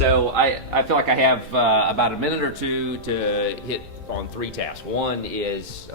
So I feel like I have about a minute or two to hit on three tasks. One is,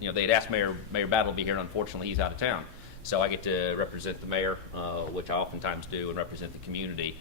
they'd asked Mayor Battle to be here, and unfortunately he's out of town. So I get to represent the mayor, which I oftentimes do, and represent the community.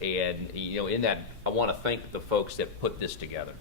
In that, I want to thank the folks that put this together.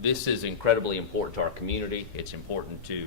This is incredibly important to our community. It's important to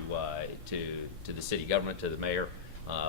the city government, to the mayor.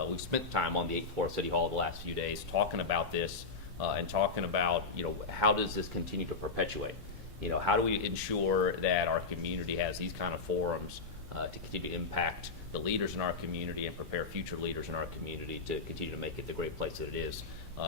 We've spent time on the 8th floor of City Hall the last few days talking about this and talking about, how does this continue to perpetuate? How do we ensure that our community has these kind of forums to continue to impact the leaders in our community and prepare future leaders in our community to continue to make it the great place that it is.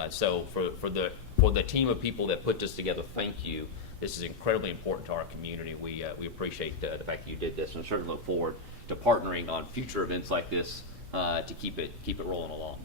So for the team of people that put this together, thank you. This is incredibly important to our community. We appreciate the fact that you did this, and certainly look forward to partnering on future events like this to keep it rolling along.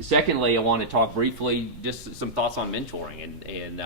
Secondly, I want to talk briefly just some thoughts on mentoring, and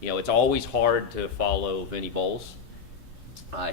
it's always hard to follow Vinny Bowles.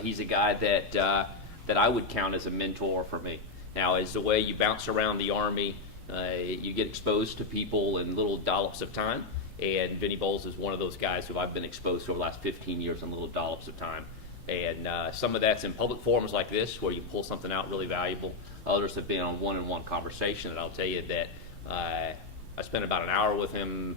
He's a guy that I would count as a mentor for me. Now, as the way you bounce around the Army, you get exposed to people in little dollops of time, and Vinny Bowles is one of those guys who I've been exposed to over the last 15 years in little dollops of time. And some of that's in public forums like this, where you pull something out really valuable. Others have been on one-on-one conversation, and I'll tell you that I spent about an hour with him,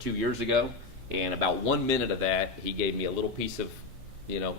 2 years ago, and about 1 minute of that, he gave me a little piece of,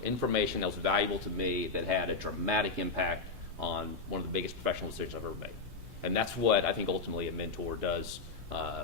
information that was valuable to me that had a dramatic impact on one of the biggest professional decisions I've ever made. And that's what I think ultimately a mentor does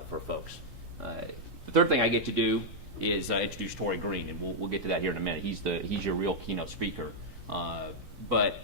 for folks. The third thing I get to do is introduce Tory Green, and we'll get to that here in a minute. He's your real keynote speaker. But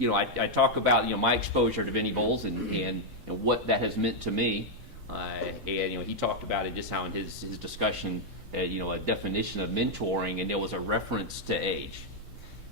I talk about my exposure to Vinny Bowles and what that has meant to me. And he talked about it, just how in his discussion, a definition of mentoring, and there was a reference to age.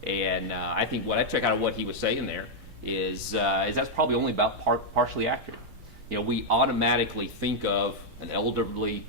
And I think what I took out of what he was saying there is that's probably only about partially accurate. We automatically think of an elderly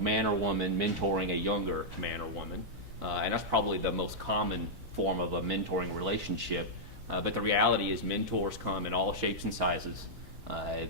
man or woman mentoring a younger man or woman, and that's probably the most common form of a mentoring relationship. But the reality is mentors come in all shapes and sizes.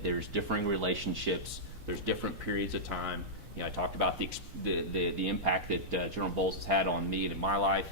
There's differing relationships. There's different periods of time. I talked about the impact that General Bowles has had on me and in my life.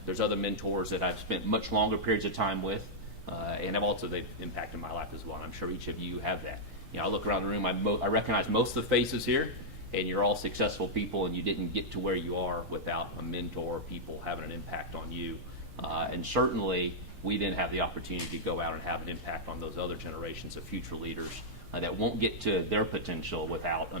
There's other mentors that I've spent much longer periods of time with, and they've impacted my life as well. And I'm sure each of you have that. I look around the room, I recognize most of the faces here, and you're all successful people, and you didn't get to where you are without a mentor or people having an impact on you. And certainly, we then have the opportunity to go out and have an impact on those other generations of future leaders that won't get to their potential without a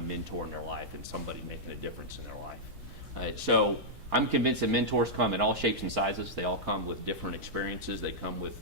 mentor in their life and somebody making a difference in their life. So I'm convinced that mentors come in all shapes and sizes. They all come with different experiences. They come with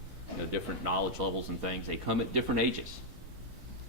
different knowledge levels and things. They come at different ages.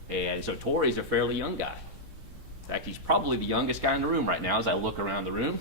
And so Tory's a fairly young guy. In fact, he's probably the youngest guy in the room right now as I look around the room.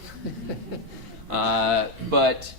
But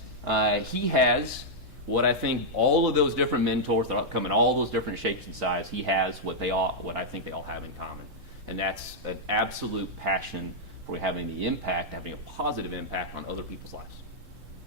he has what I think all of those different mentors that come in all those different shapes and sizes, he has what I think they all have in common. And that's an absolute passion for having a positive impact on other people's lives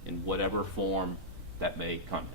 in whatever form that may come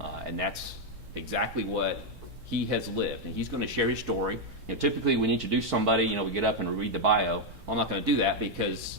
in. And that's exactly what he has lived. And he's going to share his story. Typically when you introduce somebody, we get up and read the bio. Well, I'm not going to do that because,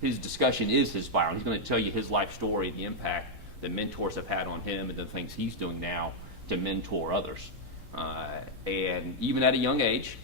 his discussion is his bio. He's going to tell you his life story, the impact that mentors have had on him and the things he's doing now to mentor others. And even at a young age,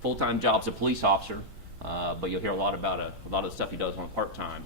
full-time job's a police officer, but you'll hear a lot about a lot of the stuff he does on part-time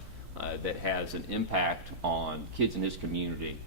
that has an impact on kids in his community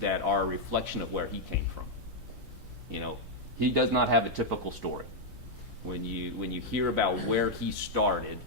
that are a reflection of where he came from. He does not have a typical story. When you hear about where he started,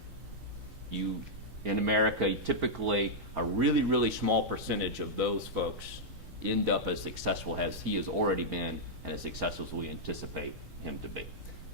in America, typically a really, really small percentage of those folks end up as successful as he has already been and as successful as we anticipate him to be.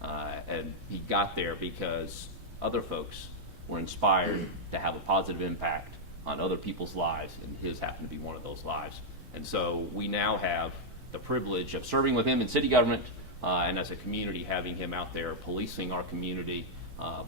And he got there because other folks were inspired to have a positive impact on other people's lives, and his happened to be one of those lives. And so we now have the privilege of serving with him in city government and as a community having him out there policing our community,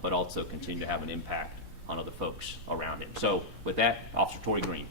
but also continue to have an impact on other folks around him. So with that, Officer Tory Green.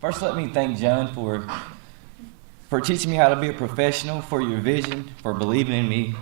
First, let me thank John for for teaching me how to be a professional, for your vision, for believing in me,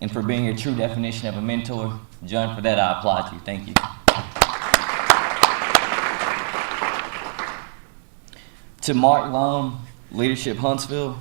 and for being a true definition of a mentor. John, for that I applaud you. Thank you. To Mark Lum, Leadership Huntsville,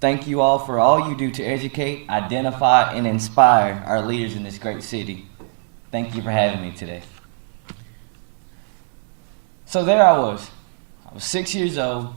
thank you all for all you do to educate, identify, and inspire our leaders in this great city. Thank you for having me today. So there I was. I was 6 years old.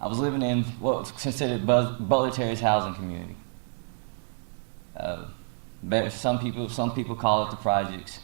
I was living in what was considered Butler Terrace housing community. Some people call it the projects.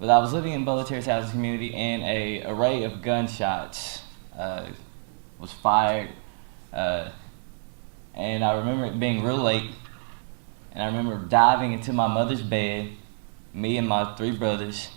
But I was living in Butler Terrace housing community, and an array of gunshots was fired. And I remember it being real late, and I remember diving into my mother's bed, me and my 3 brothers,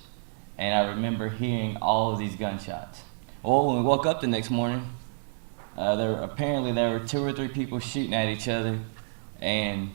and I remember hearing all of these gunshots. Well, when we woke up the next morning, there were 2 or 3 people shooting at each other, and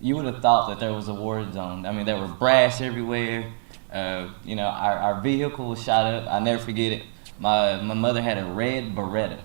you would have thought that there was a war zone. I mean, there were brass everywhere. Our vehicle was shot up. I'll never forget it. My mother had a red Beretta,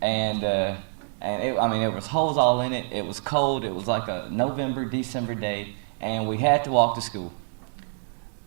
and there was holes all in it. It was cold. It was like a November, December day, and we had to walk to school.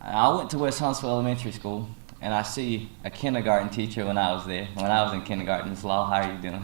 I went to West Huntsville Elementary School, and I see a kindergarten teacher when I was there. When I was in kindergarten, Miss Law, how are you doing?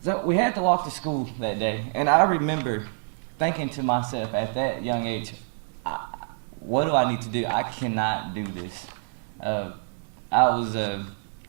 So we had to walk to school that day, and I remember thinking to myself at that young age, what do I need to do? I cannot do this. I was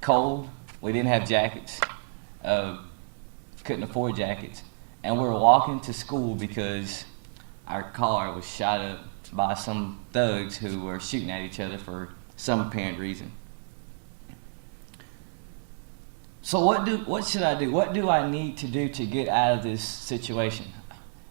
cold. We didn't have jackets. Couldn't afford jackets. And we were walking to school because our car was shot up by some thugs who were shooting at each other for some apparent reason. So what should I do? What do I need to do to get out of this situation?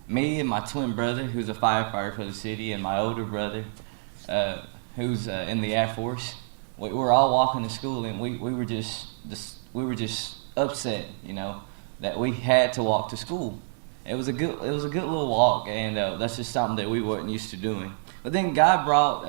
Me and my twin brother, who's a firefighter for the city, and my older brother, who's in the Air Force, we were all walking to school, and we were just upset, that we had to walk to school. It was a good little walk, and that's just something that we weren't used to doing. But then God brought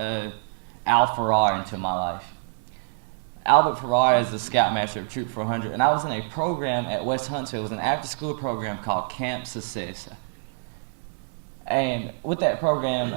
Al Farrar into my life. Albert Farrar is the Scoutmaster of Troop 400, and I was in a program at West Huntsville. It was an after-school program called Camp Success. And with that program,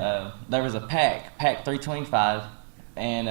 there was a Pack 325, and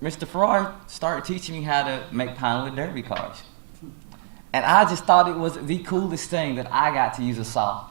Mr. Farrar started teaching me how to make Pinewood Derby cars. And I just thought it was the coolest thing that I got to use a saw.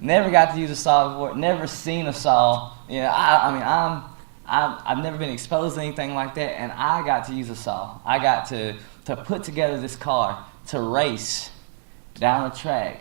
Never got to use a saw before, never seen a saw. I've never been exposed to anything like that, and I got to use a saw. I got to put together this car to race down a track.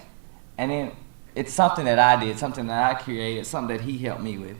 And then it's something that I did, something that I created, something that he helped me with.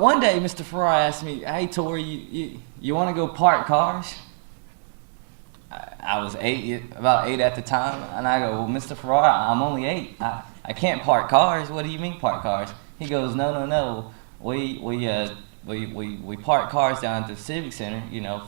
One day Mr. Farrar asked me, "Hey, Tory, you want to go park cars?" I was about 8 at the time, and I go, "Well, Mr. Farrar, I'm only 8. I can't park cars. What do you mean park cars?" He goes, No. We park cars down at the Civic Center,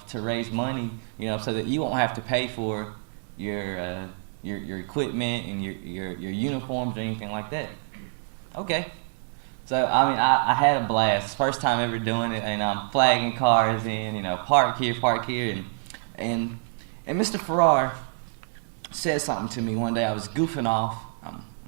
to raise money, so that you won't have to pay for your equipment and your uniforms or anything like that." Okay. So, I had a blast. First time ever doing it, and I'm flagging cars in, park here, and Mr. Farrar said something to me one day. I was goofing off.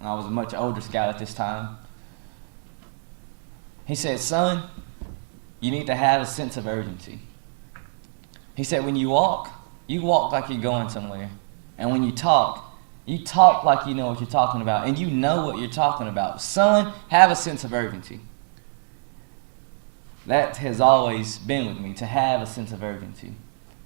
I was a much older scout at this time. He said, "Son, you need to have a sense of urgency." He said, "When you walk like you're going somewhere. And when you talk like you know what you're talking about, and you know what you're talking about. Son, have a sense of urgency." That has always been with me, to have a sense of urgency.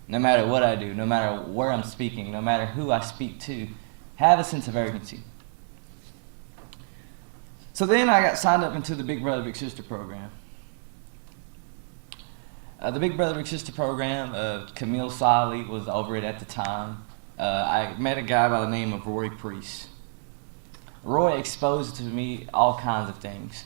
No matter what I do, no matter where I'm speaking, no matter who I speak to, have a sense of urgency. So then I got signed up into the Big Brother Big Sister program. The Big Brother Big Sister program, Camille Solly was over it at the time. I met a guy by the name of Roy Priest. Roy exposed to me all kinds of things.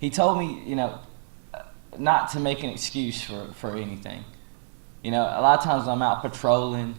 He told me, not to make an excuse for anything. A lot of times when I'm out patrolling,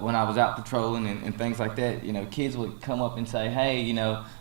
when I was out patrolling and things like that, kids would come up and say, "Hey,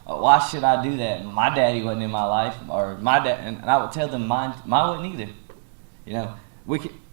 why should I do that? My daddy wasn't in my life," or "My dad," and I would tell them mine wasn't either.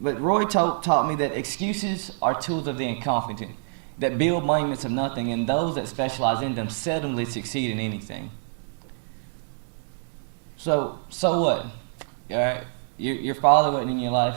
But Roy taught me that excuses are tools of the incompetent, that build monuments of nothing, and those that specialize in them seldomly succeed in anything. So what? All right, your father wasn't in your life.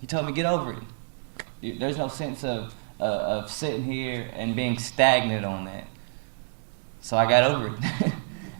He told me, get over it. There's no sense of sitting here and being stagnant on that. So I got over it.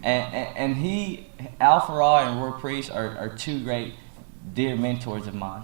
and he, Al Farrar and Roy Priest are two great, dear mentors of mine.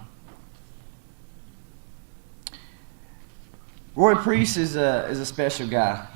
Roy Priest is a special guy.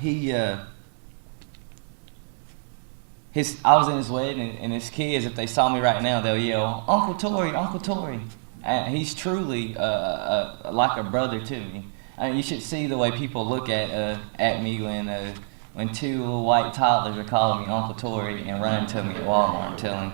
I was in his wedding, and his kids, if they saw me right now, they'll yell, Uncle Tory, Uncle Tory. And he's truly like a brother to me. I mean, you should see the way people look at me when two little white toddlers are calling me Uncle Tory and running to me at Walmart. I'm telling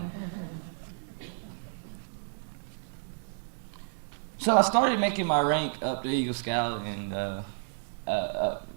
you. So I started making my rank up to Eagle Scout and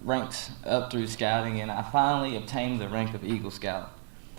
ranks up through scouting, and I finally obtained the rank of Eagle Scout.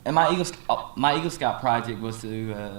And my Eagle Scout project was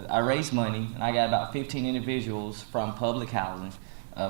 I raised money, and I got about 15 individuals from public housing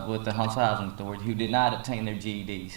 with the Huntsville Housing Authority who did not obtain their GEDs.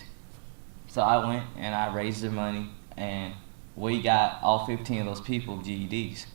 So I went and I raised their money, and we got all 15 of those people GEDs.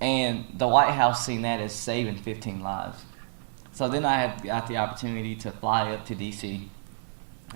And the White House seen that as saving 15 lives. So then I got the opportunity to fly up to D.C.,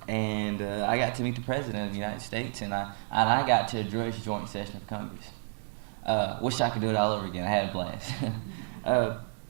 and I got to meet the President of the United States, and I got to address joint session of Congress. Wish I could do it all over again. I had a blast.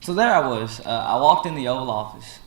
So there I was. I walked in the Oval Office,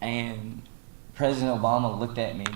and President Obama looked at me,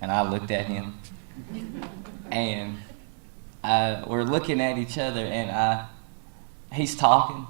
and I looked at him, and we're looking at each other, and he's talking,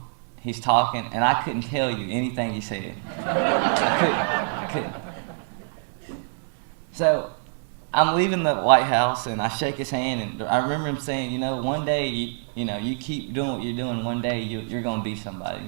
and I couldn't tell you anything he said. I couldn't. So I'm leaving the White House, and I shake his hand, and I remember him saying, one day, you keep doing what you're doing, one day you're going to be somebody.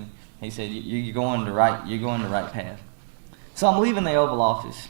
He said, you're going the right path. So I'm leaving the Oval Office,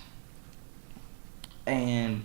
and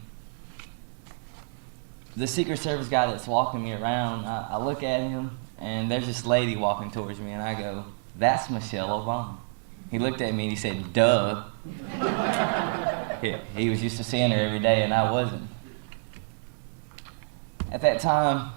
the Secret Service guy that's walking me around, I look at him, and there's this lady walking towards me, and I go, that's Michelle Obama. He looked at me and he said, duh. He was used to seeing her every day, and I wasn't. At that time,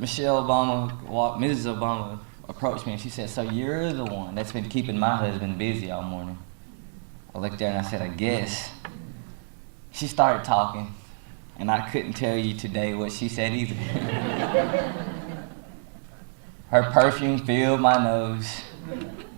Mrs. Obama approached me, and she said, so you're the one that's been keeping my husband busy all morning. I looked there and I said, I guess. She started talking, and I couldn't tell you today what she said either. Her perfume filled my nose.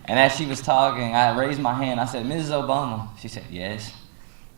And as she was talking, I raised my hand. I said, Mrs. Obama. She said, yes.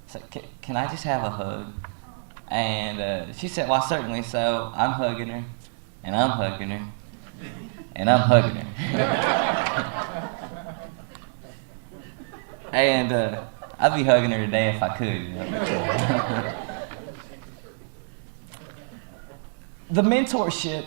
I said, can I just have a hug? And she said, well, certainly. So I'm hugging her, and I'm hugging her, and I'm hugging her. And I'd be hugging her today if I could. The mentorship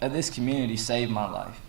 of this community saved my life.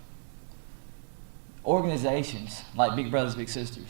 Organizations like Big Brothers Big Sisters,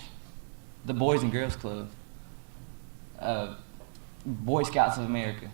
the Boys and Girls Club, Boy Scouts of America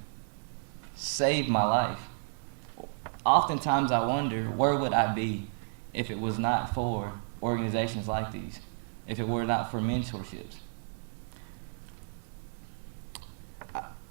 saved my life. Oftentimes I wonder, where would I be if it was not for organizations like these, if it were not for mentorships?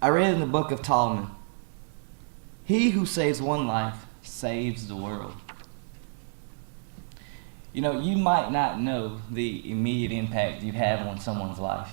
I read in the book of Solomon, he who saves one life saves the world. You might not know the immediate impact you have on someone's life.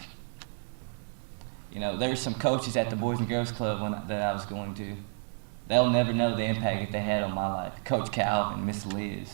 There's some coaches at the Boys and Girls Club that I was going to. They'll never know the impact that they had on my life. Coach Calvin, Miss Liz.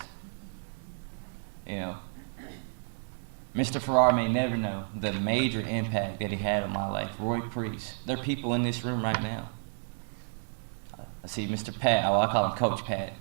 Mr. Farrar may never know the major impact that he had on my life. Roy Priest. There are people in this room right now. I see Mr. Pat. I call him Coach Pat.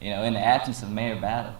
In the absence of Mayor Battle.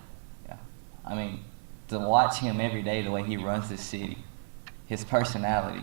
I mean, to watch him every day, the way he runs this city, his personality,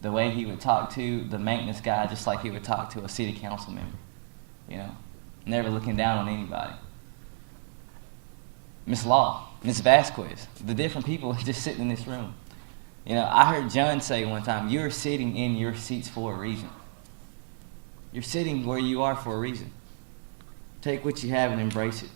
the way he would talk to the maintenance guy just like he would talk to a city council member, never looking down on anybody. Miss Law, Miss Vasquez, the different people just sitting in this room. I heard John say one time, you're sitting in your seats for a reason. You're sitting where you are for a reason. Take what you have and embrace it.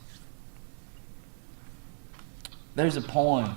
There's a poem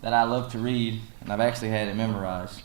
that I love to read, and I've actually had it memorized,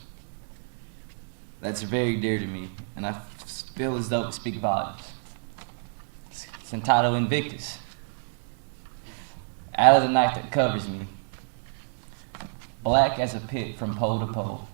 that's very dear to me, and I feel as though it speaks volumes. It's entitled Invictus. Out of the night that covers me, black as a pit from pole to pole,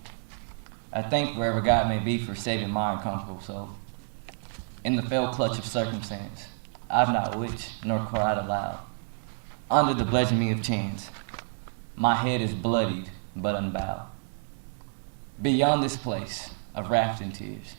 I thank wherever God may be for saving my uncomfortable soul. In the fell clutch of circumstance, I've not wished nor cried aloud. Under the bludgeoning of chance, my head is bloodied but unbowed. Beyond this place of wrath and tears,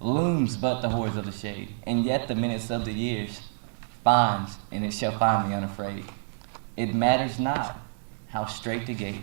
looms but the horrors of the shade, and yet the minutes of the years finds, and it shall find me unafraid. It matters not how straight the gate,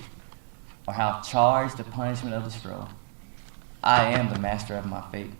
or how charged the punishment of the stroll. I am the master of my fate.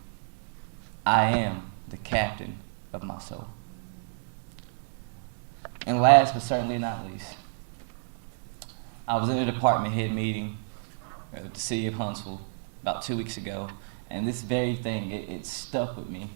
I am the captain of my soul. And last but certainly not least, I was in a department head meeting at the city of Huntsville about 2 weeks ago, and this very thing, it stuck with me.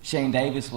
Shane Davis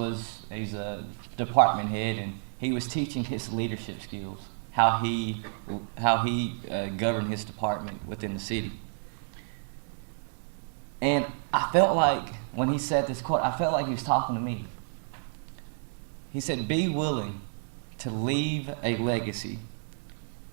he's a department head, and he was teaching his leadership skills, how he governed his department within the city. And I felt like, when he said this quote, I felt like he was talking to me. He said, be willing to leave a legacy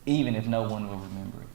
even if no one will remember it.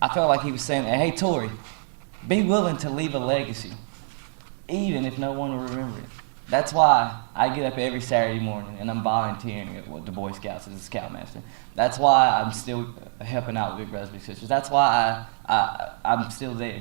I felt like he was saying, hey, Tory, be willing to leave a legacy even if no one will remember it. That's why I get up every Saturday morning and I'm volunteering at the Boy Scouts as a scoutmaster. That's why I'm still helping out with Big Brothers Big Sisters. That's why I'm still there.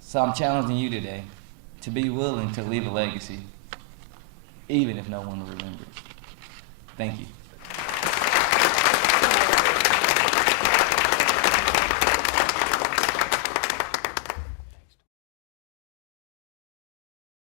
So I'm challenging you today to be willing to leave a legacy even if no one will remember it. Thank you.